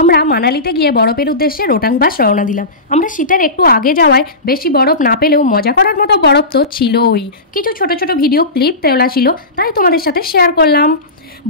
আমরা মানালিতে গিয়ে বরফের উদ্দেশ্যে রোটাং বাস রওনা দিলাম। আমরা শীতের একটু আগে যাওয়ায় বেশি বরফ না পেলেও মজা করার মতো বরফ তো ছিলই। কিছু ছোট ছোট ভিডিও ক্লিপ তোলা ছিল, তাই তোমাদের সাথে শেয়ার করলাম।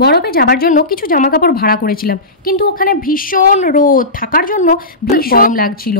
বরফে যাবার জন্য কিছু জামা কাপড় ভাড়া করেছিলাম, কিন্তু ওখানে ভীষণ রোদ থাকার জন্য ভীষণ লাগছিল।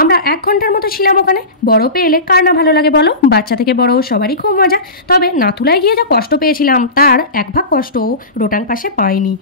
আমরা 1 ঘন্টার মতো ছিলাম ওখানে। বরফে এলে কার না ভালো লাগে বলো, বাচ্চা থেকে বড় সবারই খুব মজা। তবে নাথুলায় গিয়ে যা কষ্ট পেয়েছিলাম তার 1 ভাগ কষ্ট রোটাং পাশে পাইনি।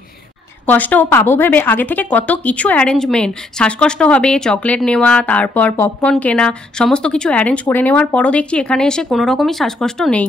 কষ্ট পাবো ভেবে আগে থেকে কত কিছু অ্যারেঞ্জমেন্ট, শ্বাসকষ্ট হবে, চকলেট নেওয়া, তারপর পপকর্ন কেনা, সমস্ত কিছু অ্যারেঞ্জ করে নেওয়ার পরও দেখছি এখানে এসে কোনো রকমই শ্বাসকষ্ট নেই।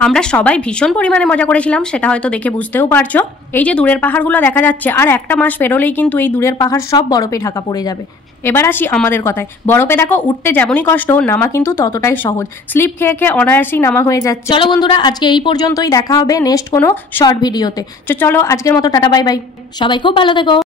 আমরা সবাই ভীষণ পরিমাণে মজা করেছিলাম, সেটা হয়তো দেখে বুঝতেও পারছো। এই যে দূরের পাহাড়গুলো দেখা যাচ্ছে, আর 1টা মাস পেরোলেই কিন্তু এই দূরের পাহাড় সব বরফে ঢাকা পড়ে যাবে। এবার আসি আমাদের কথায়। বরফে দেখো উঠতে যেমনই কষ্ট, নামা কিন্তু ততটাই সহজ। স্লিপ খেয়ে খেয়ে অনায়াসেই নামা হয়ে যাচ্ছে। চলো বন্ধুরা, আজকে এই পর্যন্তই। দেখা হবে নেক্সট কোনো শর্ট ভিডিওতে। চলো আজকের মতো টাটা বাই বাই। সবাই খুব ভালো থেকো।